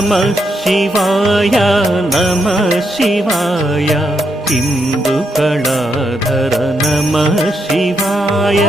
नमः शिवाय नमः शिवाय इंदुकलाधर नमः शिवाय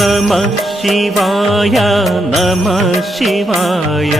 नमः शिवाय नमः शिवाय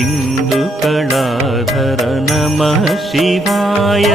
इंदुकलाधर नमः शिवाय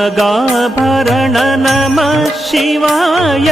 पन्नगाभरण नमः शिवाय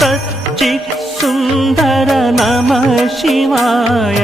सच्चित् सुंदर नमः शिवाय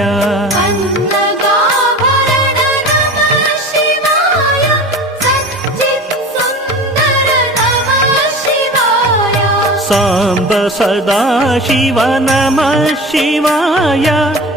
सांब सदाशिव नमः शिवाय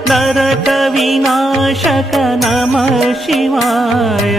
नरक विनाशक नमः शिवाय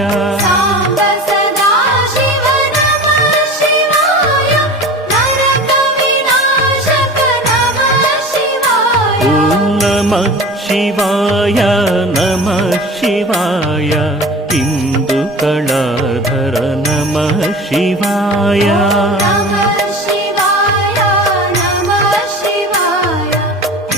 नमः शिवाय नमः शिवाय इंदुकलाधर नमः शिवाय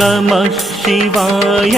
नमः शिवाय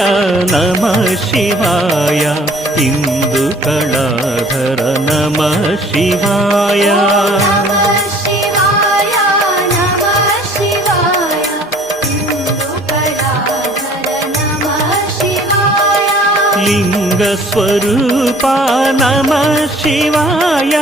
नमः शिवाय इंदुकलाधर नमः शिवाय लिंग स्वरूपा नमः शिवाय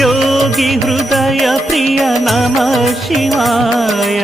योगी हृदय प्रिय नमः शिवाय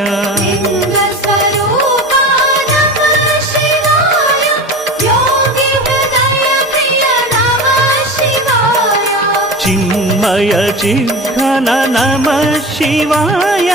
चिन्मय चिद्घन नमः शिवाय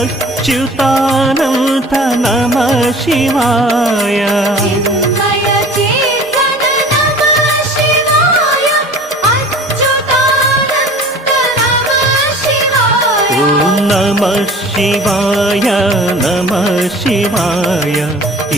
अच्युतानंत नमः शिवाय नमः शिवाय नमः शिवाय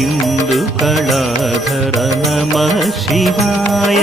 इंदुकलाधर नमः शिवाय।